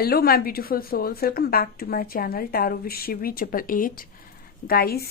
Hello, my beautiful souls. Welcome back to my channel Tarot with Shivi 888. Guys,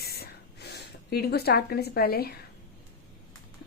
reading को start करने से पहले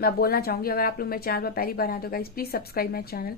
मैं बोलना चाहूंगी, अगर आप लोग मेरे चैनल पर पहली बार आए तो guys please subscribe my channel.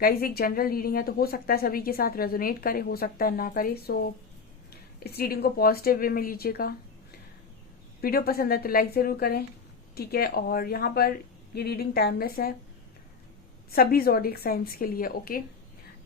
Guys, एक जनरल रीडिंग है तो हो सकता है सभी के साथ रेजोनेट करे, हो सकता है ना करे। सो इस रीडिंग को पॉजिटिव वे में लीजिएगा। वीडियो पसंद है तो लाइक जरूर करें, ठीक है। और यहाँ पर ये रीडिंग टाइमलेस है सभी ज़ोडिएक साइंस के लिए, ओके।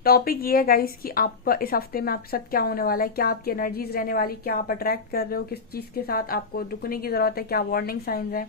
टॉपिक ये है गाइस कि आपका इस हफ्ते में आपके साथ क्या होने वाला है, क्या आपकी एनर्जीज रहने वाली, क्या आप अट्रैक्ट कर रहे हो, किस चीज के साथ आपको रुकने की जरूरत है, क्या वार्निंग साइंस है।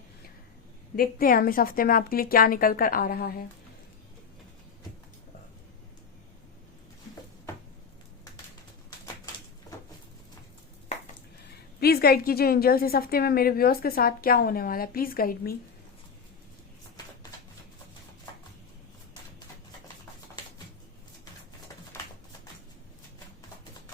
देखते हैं हम इस हफ्ते में आपके लिए क्या निकल कर आ रहा है। प्लीज गाइड कीजिए एंजल्स, इस हफ्ते में मेरे व्यूअर्स के साथ क्या होने वाला है। Please guide me.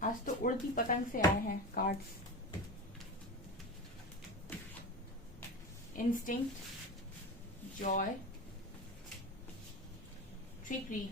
आज तो उड़ती पतंग से आए हैं cards. Instinct, Joy, trickery,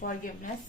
forgiveness,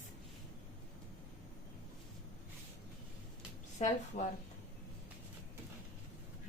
self worth,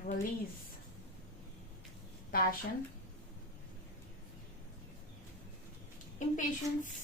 release, passion, impatience,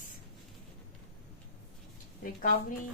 recovery,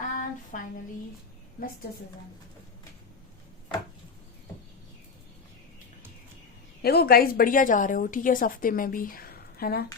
and finally mysticism। देखो गाइस, बढ़िया जा रहे हो, ठीक है, इस हफ्ते में भी, है ना।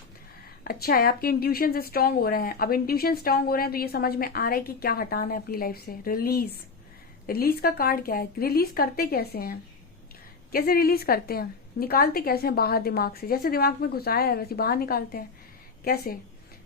अच्छा है, आपके इंट्यूशन स्ट्रांग हो रहे हैं। अब इंट्यूशन स्ट्रांग हो रहे हैं तो ये समझ में आ रहा है कि क्या हटाना है अपनी लाइफ से। रिलीज, रिलीज का कार्ड क्या है? रिलीज करते कैसे हैं, कैसे रिलीज करते हैं, निकालते कैसे हैं बाहर दिमाग से। जैसे दिमाग में घुसाया है वैसे बाहर निकालते हैं कैसे।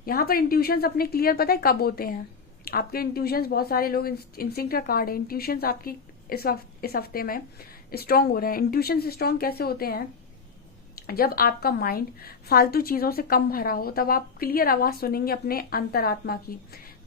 यहाँ पर इंट्यूशंस अपने क्लियर पता है कब होते हैं आपके। इंट्यूशंस, बहुत सारे लोग, इंस्टिंक्ट का कार्ड है, इंट्यूशंस आपकी इस हफ्ते में स्ट्रांग हो रहे हैं। इंट्यूशंस स्ट्रांग कैसे होते हैं? जब आपका माइंड फालतू चीजों से कम भरा हो तब आप क्लियर आवाज सुनेंगे अपने अंतरात्मा की।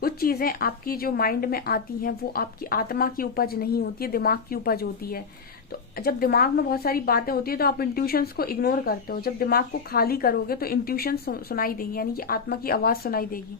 कुछ चीजें आपकी जो माइंड में आती हैं वो आपकी आत्मा की उपज नहीं होती है, दिमाग की उपज होती है। तो जब दिमाग में बहुत सारी बातें होती है तो आप इंट्यूशंस को इग्नोर करते हो। जब दिमाग को खाली करोगे तो इंट्यूशन सुनाई देगी, यानी कि आत्मा की आवाज सुनाई देगी।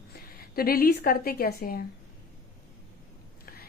तो रिलीज करते कैसे हैं?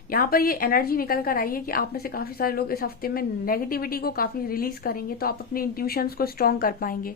यहाँ पर ये एनर्जी निकल कर आई है कि आप में से काफी सारे लोग इस हफ्ते में नेगेटिविटी को काफी रिलीज करेंगे, तो आप अपने इंट्यूशंस को स्ट्रॉन्ग कर पाएंगे।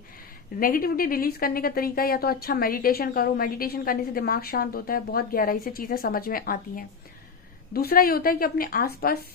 नेगेटिविटी रिलीज करने का तरीका या तो अच्छा मेडिटेशन करो। मेडिटेशन करने से दिमाग शांत होता है, बहुत गहराई से चीजें समझ में आती हैं। दूसरा ये होता है कि अपने आसपास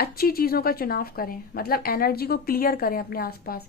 अच्छी चीजों का चुनाव करें, मतलब एनर्जी को क्लियर करें अपने आसपास।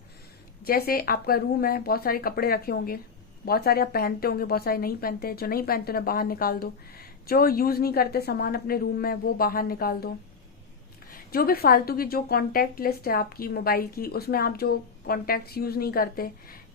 जैसे आपका रूम है, बहुत सारे कपड़े रखे होंगे, बहुत सारे आप पहनते होंगे, बहुत सारे नहीं पहनते। जो नहीं पहनते उन्हें बाहर निकाल दो। जो यूज नहीं करते सामान अपने रूम में वो बाहर निकाल दो। जो भी फालतू की जो कॉन्टैक्ट लिस्ट है आपकी मोबाइल की, उसमें आप जो कॉन्टैक्ट्स यूज नहीं करते,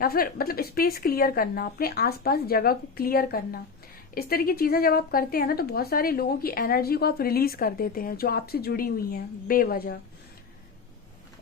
या फिर मतलब स्पेस क्लियर करना, अपने आसपास जगह को क्लियर करना। इस तरह की चीजें जब आप करते हैं ना तो बहुत सारे लोगों की एनर्जी को आप रिलीज कर देते हैं जो आपसे जुड़ी हुई हैं बेवजह।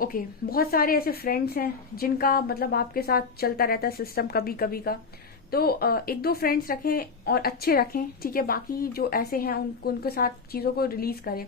ओके, बहुत सारे ऐसे फ्रेंड्स हैं जिनका मतलब आपके साथ चलता रहता है सिस्टम कभी कभी का। तो एक दो फ्रेंड्स रखें और अच्छे रखें, ठीक है। बाकी जो ऐसे हैं उनके साथ चीजों को रिलीज करें।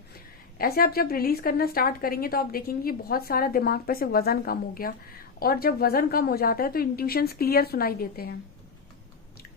ऐसे आप जब रिलीज करना स्टार्ट करेंगे तो आप देखेंगे कि बहुत सारा दिमाग पे से वजन कम हो गया। और जब वजन कम हो जाता है तो इंट्यूशंस क्लियर सुनाई देते हैं।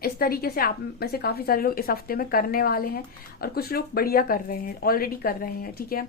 इस तरीके से आप में से काफी सारे लोग इस हफ्ते में करने वाले हैं, और कुछ लोग बढ़िया कर रहे हैं, ऑलरेडी कर रहे हैं, ठीक है।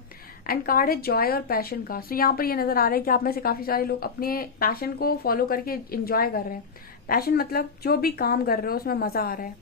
एंड कार्ड है जॉय और पैशन का। सो यहाँ पर ये नजर आ रहा है कि आप में से काफी सारे लोग अपने पैशन को फॉलो करके एंजॉय कर रहे हैं। पैशन मतलब जो भी काम कर रहे हो उसमें मजा आ रहा है,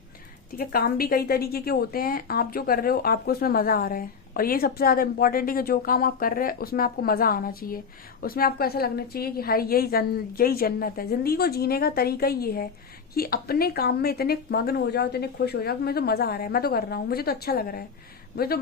ठीक है। काम भी कई तरीके के होते हैं, आप जो कर रहे हो आपको उसमें मजा आ रहा है। और ये सबसे ज्यादा इंपॉर्टेंट है कि जो काम आप कर रहे हैं उसमें आपको मजा आना चाहिए। उसमें आपको ऐसा लगना चाहिए कि हाय यही जन्नत है। जिंदगी को जीने का तरीका ही ये है कि अपने काम में इतने मग्न हो जाओ, इतने खुश हो जाओ कि मुझे तो मजा आ रहा है, मैं तो कर रहा हूँ, मुझे तो अच्छा लग रहा है, मुझे तो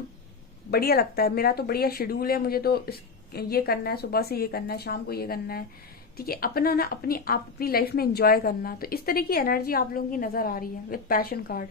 बढ़िया लगता है, मेरा तो बढ़िया शेड्यूल है, मुझे तो ये करना है, सुबह से ये करना है, शाम को ये करना है, ठीक है। अपना ना अपनी लाइफ में एंजॉय करना। तो इस तरह की एनर्जी आप लोगों की नजर आ रही है विद पैशन कार्ड।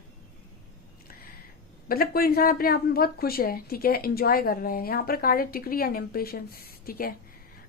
मतलब कोई इंसान अपने आप में बहुत खुश है, ठीक है, एंजॉय कर रहा है। यहाँ पर कार्ड है टिकरी एंड इम्पेशंस, ठीक है।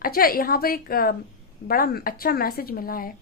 अच्छा, यहाँ पर एक बड़ा अच्छा मैसेज मिला है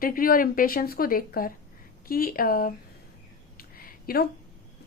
ट्रिकरी और इम्पेशंस को देखकर कि यू नो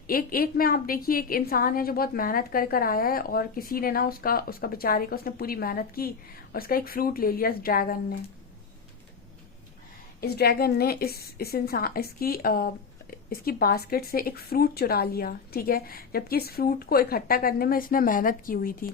एक एक में आप देखिए, एक इंसान है जो बहुत मेहनत कर कर आया है और किसी ने ना उसका उसका बेचारे का, उसने पूरी मेहनत की और उसका एक फ्रूट ले लिया इस ड्रैगन ने इस इंसान इसकी बास्केट से एक फ्रूट चुरा लिया, ठीक है, जबकि इस फ्रूट को इकट्ठा करने में इसने मेहनत की हुई थी,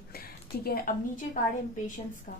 ठीक है। अब नीचे कार्ड है इम्पेशंस का,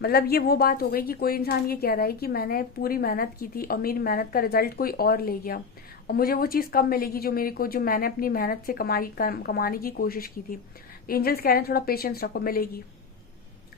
मतलब ये वो बात हो गई कि कोई इंसान ये कह रहा है कि मैंने पूरी मेहनत की थी और मेरी मेहनत का रिजल्ट कोई और ले गया और मुझे वो चीज़ कब मिलेगी जो मैंने अपनी मेहनत से कमाने की कोशिश की थी। एंजल्स कह रहे हैं थोड़ा पेशेंस रखो, मिलेगी।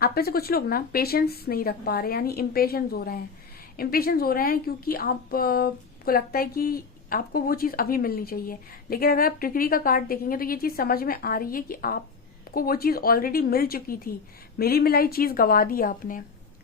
आप में से कुछ लोग ना पेशेंस नहीं रख पा रहे, यानी इम्पेशेंस हो रहे हैं। इम्पेशेंस हो रहे हैं क्योंकि आप को लगता है कि आपको वो चीज़ अभी मिलनी चाहिए, लेकिन अगर आप ट्रिकरी का कार्ड देखेंगे तो ये चीज़ समझ में आ रही है कि आपको वो चीज़ ऑलरेडी मिल चुकी थी, मिली मिलाई चीज़ गवा दी आपने,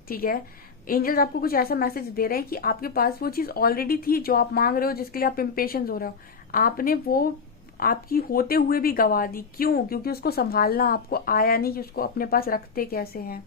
ठीक है। एंजल्स आपको कुछ ऐसा मैसेज दे रहे हैं कि आपके पास वो चीज़ ऑलरेडी थी जो आप मांग रहे हो, जिसके लिए आप इम्पेशेंस हो रहे हो, आपने वो आपकी होते हुए भी गवा दी। क्यों? क्योंकि उसको संभालना आपको आया नहीं कि उसको अपने पास रखते कैसे हैं,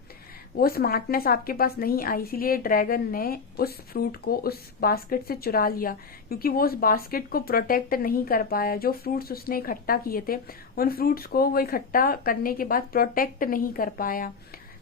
वो स्मार्टनेस आपके पास नहीं आई, इसीलिए ड्रैगन ने उस फ्रूट को उस बास्केट से चुरा लिया, क्योंकि वो उस बास्केट को प्रोटेक्ट नहीं कर पाया। जो फ्रूट्स उसने इकट्ठा किए थे, उन फ्रूट्स को वो इकट्ठा करने के बाद प्रोटेक्ट नहीं कर पाया।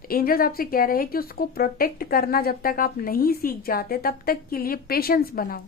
तो एंजल्स आपसे कह रहे हैं कि उसको प्रोटेक्ट करना जब तक आप नहीं सीख जाते, तब तक के लिए पेशेंस बनाओ।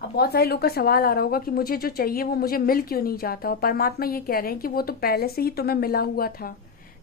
अब बहुत सारे लोग का सवाल आ रहा होगा कि मुझे जो चाहिए वो मुझे मिल क्यों नहीं जाता, और परमात्मा ये कह रहे हैं कि वो तो पहले से ही तुम्हें मिला हुआ था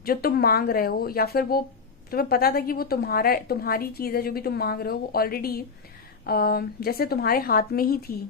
जो तुम मांग रहे हो, या फिर वो तुम्हें पता था कि वो तुम्हारी चीज है, जो भी तुम मांग रहे हो वो ऑलरेडी जैसे तुम्हारे हाथ में ही थी,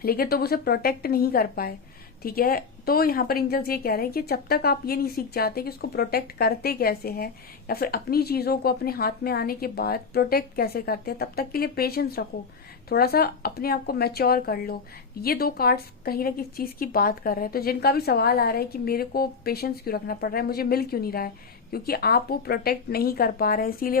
लेकिन तुम उसे प्रोटेक्ट नहीं कर पाए, ठीक है। तो यहाँ पर एंजल्स ये कह रहे हैं कि जब तक आप ये नहीं सीख जाते कि उसको प्रोटेक्ट करते कैसे हैं, या फिर अपनी चीजों को अपने हाथ में आने के बाद प्रोटेक्ट कैसे करते हैं, तब तक के लिए पेशेंस रखो, थोड़ा सा अपने आप को मैच्योर कर लो। ये दो कार्ड्स कहीं ना किसी चीज की बात कर रहे हैं। तो जिनका भी सवाल आ रहा है कि मेरे को पेशेंस क्यों रखना पड़ रहा है, मुझे मिल क्यों नहीं रहा है, क्योंकि आप वो प्रोटेक्ट नहीं कर पा रहे हैं, इसीलिए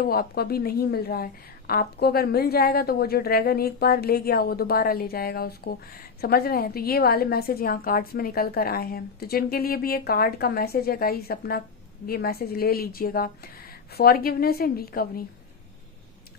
वो आपको अभी नहीं मिल रहा है। आपको अगर मिल जाएगा तो वो जो ड्रैगन एक बार ले गया वो दोबारा ले जाएगा उसको, समझ रहे हैं। तो ये वाले मैसेज यहाँ कार्ड्स में निकल कर आए हैं। तो जिनके लिए भी ये कार्ड का मैसेज है गाइस, अपना ये मैसेज ले लीजिएगा। फॉरगिवनेस एंड रिकवरी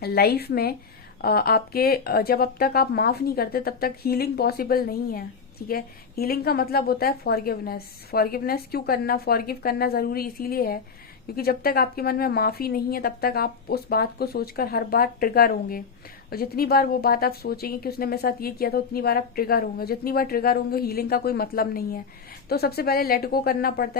लाइफ में आपके जब अब तक आप माफ नहीं करते तब तक हीलिंग पॉसिबल नहीं है, ठीक है। हीलिंग का मतलब होता है फॉरगिवनेस। फॉरगिवनेस क्यों करना, फॉरगिव करना जरूरी इसीलिए है क्योंकि जब तक आपके मन में माफी नहीं है तब तक आप उस बात को सोचकर हर बार ट्रिगर होंगे, और जितनी बार वो बात आप सोचेंगे कि उसने मेरे साथ ये किया था, उतनी बार आप ट्रिगर होंगे। जितनी बार ट्रिगर होंगे हीलिंग का कोई मतलब नहीं है। तो सबसे पहले लेट गो करना पड़ता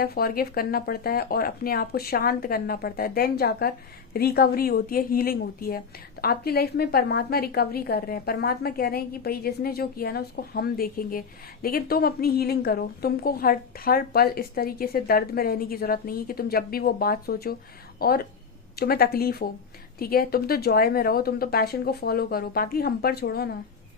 है, फॉरगिव करना पड़ता है और अपने आप को शांत करना पड़ता है, देन जाकर रिकवरी होती है, हीलिंग होती है। तो आपकी लाइफ में परमात्मा रिकवरी कर रहे हैं। परमात्मा कह रहे हैं कि भाई जिसने जो किया ना उसको हम देखेंगे, लेकिन तुम अपनी हीलिंग करो। तुमको हर पल इस तरीके से दर्द में रहने की जरूरत नहीं है कि तुम जब भी वो बात सोचो और तुम्हें तकलीफ हो, ठीक है। तुम तो जॉय में रहो, तुम तो पैशन को फॉलो करो, बाकी हम पर छोड़ो ना।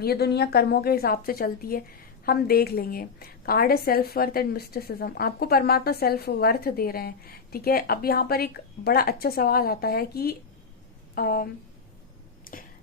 ये दुनिया कर्मों के हिसाब से चलती है, हम देख लेंगे। कार्ड है सेल्फ वर्थ एंड मिस्टिसिज्म। आपको परमात्मा सेल्फ वर्थ दे रहे हैं, ठीक है। अब यहाँ पर एक बड़ा अच्छा सवाल आता है कि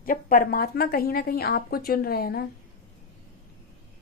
जब परमात्मा कहीं ना कहीं आपको चुन रहे हैं ना,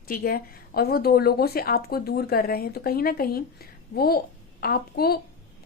ठीक है, और वो दो लोगों से आपको दूर कर रहे हैं, तो कहीं ना कहीं वो आपको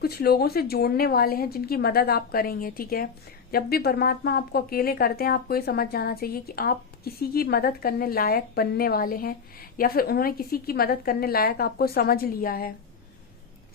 कुछ लोगों से जोड़ने वाले हैं जिनकी मदद आप करेंगे, ठीक है। जब भी परमात्मा आपको अकेले करते हैं, आपको ये समझ जाना चाहिए कि आप किसी की मदद करने लायक बनने वाले हैं, या फिर उन्होंने किसी की मदद करने लायक आपको समझ लिया है,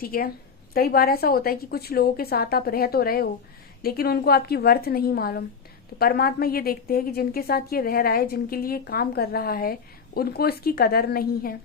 ठीक है। कई बार ऐसा होता है कि कुछ लोगों के साथ आप रह तो रहे हो, लेकिन उनको आपकी वर्थ नहीं मालूम। तो परमात्मा ये देखते हैं कि जिनके साथ ये रह रहा है, जिनके लिए काम कर रहा है, उनको इसकी कदर नहीं है।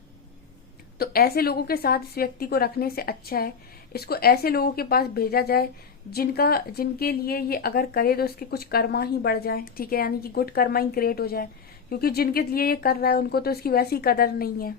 तो ऐसे लोगों के साथ इस व्यक्ति को रखने से अच्छा है इसको ऐसे लोगों के पास भेजा जाए जिनके लिए ये अगर करे तो इसके कुछ कर्मा ही बढ़ जाए, ठीक है, यानी कि गुड कर्मा ही क्रिएट हो जाए। क्योंकि जिनके लिए ये कर रहा है उनको तो इसकी वैसी कदर नहीं है,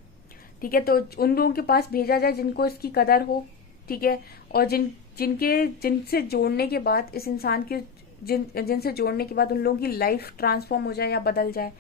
ठीक है। तो उन लोगों के पास भेजा जाए जिनको इसकी कदर हो, ठीक है। और जिनसे जोड़ने के बाद इस इंसान के जिनसे जोड़ने के बाद उन लोगों की लाइफ ट्रांसफॉर्म हो जाए या बदल जाए,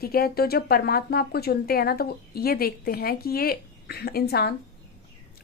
ठीक है। तो जब परमात्मा आपको चुनते हैं ना, तो वो ये देखते हैं कि ये इंसान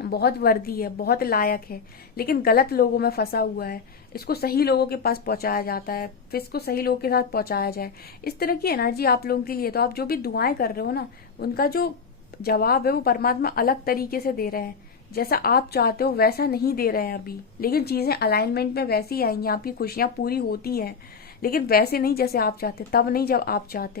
बहुत वर्दी है, बहुत लायक है, लेकिन गलत लोगों में फंसा हुआ है, इसको सही लोगों के पास पहुंचाया जाता है, फिर इसको सही लोगों के साथ पहुंचाया जाए। इस तरह की एनर्जी आप लोगों के लिए, तो आप जो भी दुआएं कर रहे हो ना, उनका जो जवाब है वो परमात्मा अलग तरीके से दे रहे हैं। जैसा आप चाहते हो वैसा नहीं दे रहे हैं अभी, लेकिन चीजें अलाइनमेंट में वैसी ही आएंगी, आपकी खुशियां पूरी होती हैं, लेकिन वैसे नहीं जैसे आप चाहते, तब नहीं जब आप चाहते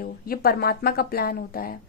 हो। ये परमात्मा का प्लान होता है,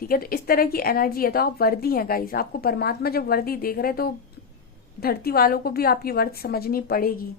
ठीक है। तो इस तरह की एनर्जी है। तो आप वर्दी हैं गाइस, आपको परमात्मा जब वर्दी देख रहे हैं तो धरती वालों को भी आपकी वर्थ समझनी पड़ेगी,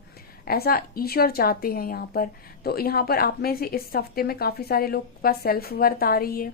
ऐसा ईश्वर चाहते हैं यहाँ पर। तो यहाँ पर आप में से इस हफ्ते में काफी सारे लोग के पास सेल्फ वर्थ आ रही है,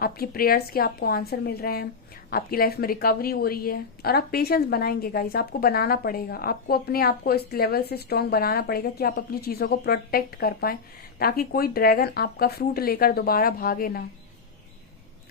आपकी प्रेयर्स के आपको आंसर मिल रहे हैं, आपकी लाइफ में रिकवरी हो रही है, और आप पेशेंस बनाएंगे गाइस। आपको बनाना पड़ेगा, आपको अपने आप को इस लेवल से स्ट्रांग बनाना पड़ेगा कि आप अपनी चीजों को प्रोटेक्ट कर पाए, ताकि कोई ड्रैगन आपका फ्रूट लेकर दोबारा भागे ना,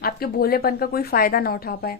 आपके भोलेपन का कोई फायदा ना उठा पाए,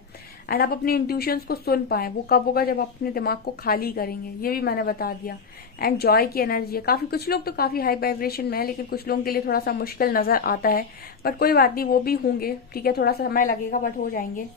एंड आप अपने इंट्यूशंस को सुन पाए। वो कब होगा? जब आप अपने दिमाग को खाली करेंगे, ये भी मैंने बता दिया। एंड जॉय की एनर्जी है। काफी कुछ लोग तो काफी हाई वाइब्रेशन में है, लेकिन कुछ लोगों के लिए थोड़ा सा मुश्किल नजर आता है, बट कोई बात नहीं, वो भी होंगे, ठीक है। थोड़ा सा समय लगेगा बट हो जाएंगे,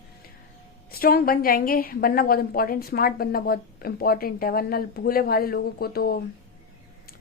स्ट्रांग बन जाएंगे। बनना बहुत इंपॉर्टेंट, स्मार्ट बनना बहुत इंपॉर्टेंट है, वरना भोले भाले लोगों को तो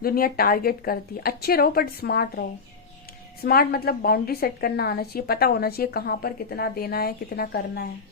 दुनिया टारगेट करती है। अच्छे रहो बट स्मार्ट रहो। स्मार्ट मतलब बाउंड्री सेट करना आना चाहिए, पता होना चाहिए कहाँ पर कितना देना है, कितना करना है।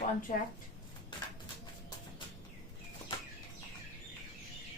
Contract,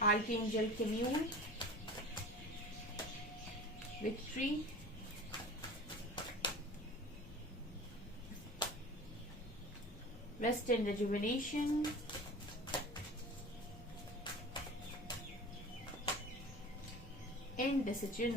archangel commune, victory, rest and rejuvenation, indecision,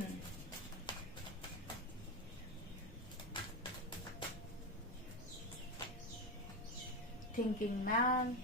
thinking man,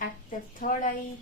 active third eye,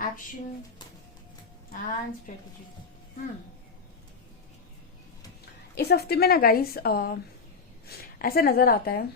action and strategy। इस हफ्ते में ना गाइस ऐसा नजर आता है,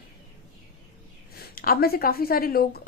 आप में से काफी सारे लोग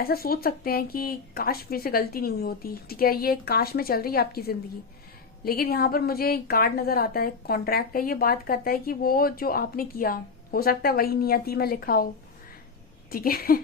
ऐसा सोच सकते हैं कि काश मेरे से गलती नहीं हुई होती, ठीक है। ये काश में चल रही है आपकी जिंदगी, लेकिन यहाँ पर मुझे एक कार्ड नजर आता है, कॉन्ट्रैक्ट का। ये बात करता है कि वो जो आपने किया, हो सकता है वही नियति में लिखा हो, ठीक है।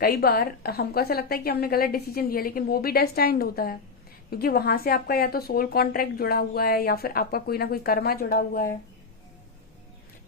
कई बार हमको ऐसा लगता है कि हमने गलत डिसीजन लिया, लेकिन वो भी डेस्टाइन्ड होता है, क्योंकि वहां से आपका या तो सोल कॉन्ट्रैक्ट जुड़ा हुआ है, या फिर आपका कोई ना कोई कर्मा जुड़ा हुआ है।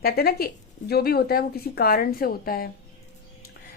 कहते हैं ना कि जो भी होता है वो किसी कारण से होता है।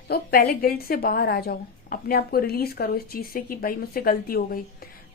तो पहले गिल्ट से बाहर आ जाओ, अपने आप को रिलीज करो इस चीज से कि भाई मुझसे गलती हो गई।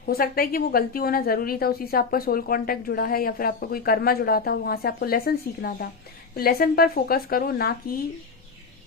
हो सकता है कि वो गलती होना जरूरी था, उसी से आपका सोल कॉन्टैक्ट जुड़ा है, या फिर आपका कोई कर्मा जुड़ा था, वहां से आपको लेसन सीखना था। तो लेसन पर फोकस करो, ना कि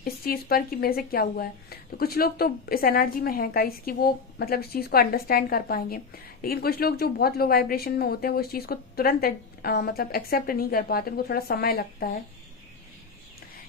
इस चीज पर कि मेरे से क्या हुआ है। तो कुछ लोग तो इस एनर्जी में है गाइस कि वो मतलब इस चीज को अंडरस्टैंड कर पाएंगे, लेकिन कुछ लोग जो बहुत लो वाइब्रेशन में होते हैं वो इस चीज को तुरंत मतलब एक्सेप्ट नहीं कर पाते, उनको थोड़ा समय लगता है।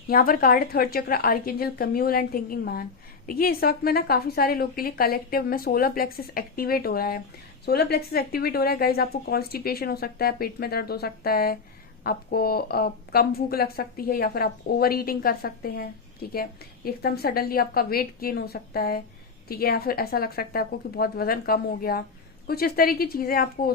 यहाँ पर कार्ड थर्ड चक्र, आर्कएंजल कम्यूल एंड थिंकिंग मैन। देखिए इस वक्त में ना काफी सारे लोग के लिए कलेक्टिव में सोलर प्लेक्सस एक्टिवेट हो रहा है। सोलर प्लेक्सस एक्टिवेट हो रहा है गाइज, आपको कॉन्स्टिपेशन हो सकता है, पेट में दर्द हो सकता है, आपको कम भूख लग सकती है, या फिर आप ओवर ईटिंग कर सकते हैं, ठीक है। एकदम सडनली आपका वेट गेन हो सकता है, ठीक है, या फिर ऐसा लग सकता है आपको कि बहुत वजन कम हो गया। कुछ इस तरह की चीजें आपको हो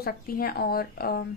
सकती हैं, और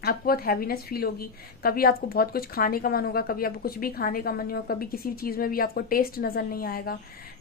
आपको बहुत हैवीनेस फील होगी। कभी आपको बहुत कुछ खाने का मन होगा, कभी आपको कुछ भी खाने का मन नहीं होगा, कभी किसी चीज में भी आपको टेस्ट नजर नहीं आएगा,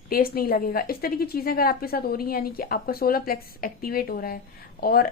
टेस्ट नहीं लगेगा। इस तरह की चीजें अगर आपके साथ हो रही हैं, यानी कि आपका सोलर प्लेक्स एक्टिवेट हो रहा है। और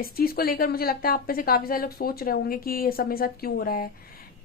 इस चीज को लेकर मुझे लगता है आप में से काफी सारे लोग सोच रहे होंगे कि ये सब मेरे साथ क्यों हो रहा है,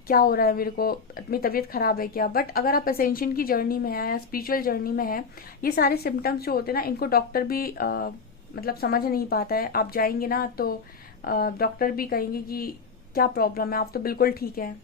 क्या हो रहा है, मेरे को मेरी तबीयत खराब है क्या। बट अगर आप असेंशन की जर्नी में है या स्पिरिचुअल जर्नी में है, ये सारे सिम्टम्स जो होते हैं ना, इनको डॉक्टर भी मतलब समझ नहीं पाता है। आप जाएंगे ना तो डॉक्टर भी कहेंगे कि क्या प्रॉब्लम है, आप तो बिल्कुल ठीक है,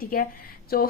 ठीक है। तो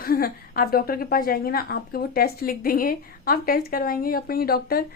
आप डॉक्टर के पास जाएंगे ना, आपके वो टेस्ट लिख देंगे, आप टेस्ट करवाएंगे, आप कहेंगे डॉक्टर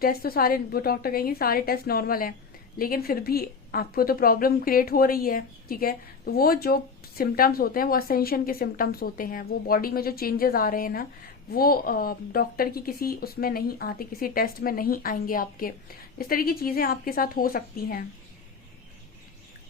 टेस्ट तो सारे, वो डॉक्टर कहेंगे सारे टेस्ट नॉर्मल हैं, लेकिन फिर भी आपको तो प्रॉब्लम क्रिएट हो रही है, ठीक है। तो वो जो सिम्टम्स होते हैं वो असेंशन के सिम्टम्स होते हैं, वो बॉडी में जो चेंजेस आ रहे हैं ना, वो डॉक्टर की किसी उसमें नहीं आते, किसी टेस्ट में नहीं आएंगे आपके। इस तरह की चीजें आपके साथ हो सकती हैं,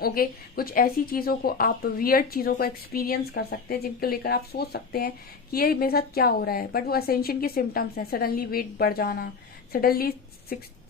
ओके। कुछ ऐसी चीजों को आप, वियर्ड चीजों को एक्सपीरियंस कर सकते हैं, जिनको लेकर आप सोच सकते हैं कि ये मेरे साथ क्या हो रहा है, बट वो असेंशन के सिम्टम्स हैं। सडनली वेट बढ़ जाना, सडनली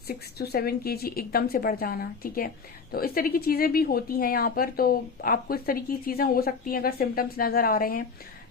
6 to 7 kg एकदम से बढ़ जाना, ठीक है। तो इस तरह की चीजें भी होती हैं यहाँ पर, तो आपको इस तरह की चीजें हो सकती हैं अगर सिम्टम्स नजर आ रहे हैं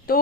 तो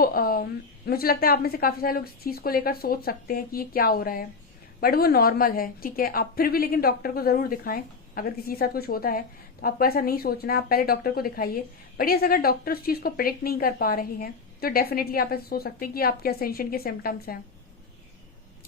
मुझे लगता है आप में से काफी सारे लोग इस चीज को लेकर सोच सकते हैं कि ये क्या हो रहा है, बट वो नॉर्मल है, ठीक है। आप फिर भी लेकिन डॉक्टर को जरूर दिखाएं। अगर किसी के साथ कुछ होता है तो आपको ऐसा नहीं सोचना है, आप पहले डॉक्टर को दिखाइए। बट ये अगर डॉक्टर उस चीज को प्रिडिक्ट नहीं कर पा रहे हैं तो डेफिनेटली आप ऐसा सोच सकते हैं कि आपके असेंशन के सिम्टम्स हैं,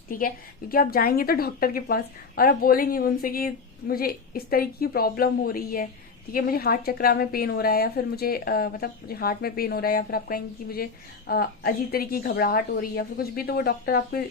ठीक है। क्योंकि आप जाएंगे तो डॉक्टर के पास और आप बोलेंगे उनसे कि मुझे इस तरह की प्रॉब्लम हो रही है, ठीक है, मुझे हार्ट चक्रा में पेन हो रहा है, या फिर मुझे मुझे हार्ट में पेन हो रहा है, या फिर आप कहेंगे कि मुझे अजीब तरीके की घबराहट हो रही है या फिर कुछ भी, तो वो डॉक्टर आपके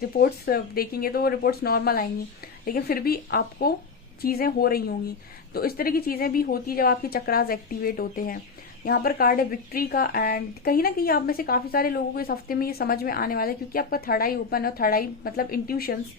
रिपोर्ट्स देखेंगे तो वो रिपोर्ट्स नॉर्मल आएंगी, लेकिन फिर भी आपको चीजें हो रही होंगी। तो इस तरह की चीजें भी होती है जब आपके चक्रास एक्टिवेट होते हैं। यहाँ पर कार्ड है विक्ट्री का, एंड कहीं ना कहीं आप में से काफी सारे लोगों को इस हफ्ते में ये समझ में आने वाला है, क्योंकि आपका थर्ड आई ओपन है, थर्ड आई मतलब इंट्यूशंस।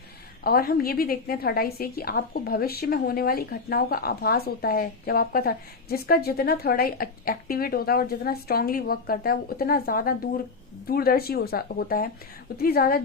और हम ये भी देखते हैं थर्ड आई से कि आपको भविष्य में होने वाली घटनाओं का आभास होता है जब आपका जिसका जितना थर्ड आई एक्टिवेट होता है और जितना स्ट्रांगली वर्क करता है वो उतना ज्यादा दूरदर्शी होता है, उतनी ज्यादा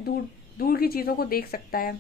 दूर की चीजों को देख सकता है,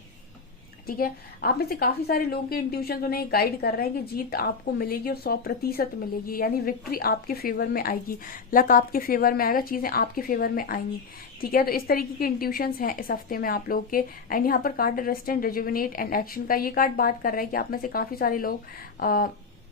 ठीक है। आप में से काफी सारे लोगों के इंट्यूशन उन्हें गाइड कर रहे हैं कि जीत आपको मिलेगी और 100% मिलेगी, यानी विक्ट्री आपके फेवर में आएगी, लक आपके फेवर में आएगा, चीजें आपके फेवर में आएंगी, ठीक है। तो इस तरीके के इंट्यूशंस हैं इस हफ्ते में आप लोगों के। एंड यहाँ पर card rest and rejuvenate and action का, ये कार्ड बात कर रहा है कि आप में से काफी सारे लोग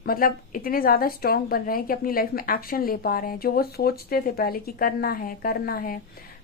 मतलब इतने ज्यादा स्ट्रांग बन रहे हैं कि अपनी लाइफ में एक्शन ले पा रहे हैं। जो वो सोचते थे पहले कि करना है,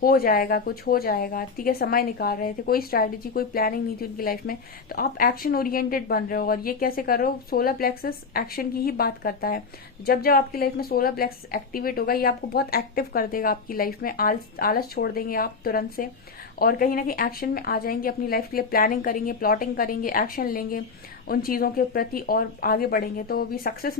हो जाएगा, कुछ हो जाएगा, ठीक है, समय निकाल रहे थे, कोई स्ट्रैटेजी कोई प्लानिंग नहीं थी उनकी लाइफ में, तो आप एक्शन ओरिएंटेड बन रहे हो। और ये कैसे कर रहे हो? सोलर प्लेक्सस एक्शन की ही बात करता है। जब जब आपकी लाइफ में सोलर प्लेक्सस एक्टिवेट होगा ये आपको बहुत एक्टिव कर देगा आपकी लाइफ में, आलस छोड़ देंगे आप तुरंत से और कहीं ना कहीं एक्शन में आ जाएंगे, अपनी लाइफ के लिए प्लानिंग करेंगे, प्लॉटिंग करेंगे, एक्शन लेंगे उन चीजों के प्रति और आगे बढ़ेंगे। तो अभी सक्सेस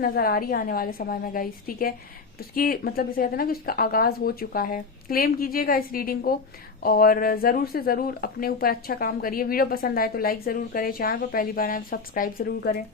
नजर आ रही है आने वाले समय में गाइस, ठीक है। उसकी मतलब जैसे कहते हैं ना कि उसका आगाज हो चुका है। क्लेम कीजिएगा इस रीडिंग को और जरूर से जरूर अपने ऊपर अच्छा काम करिए। वीडियो पसंद आए तो लाइक जरूर करें, चैनल पर पहली बार आए तो सब्सक्राइब जरूर करें।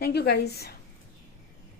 Thank you guys.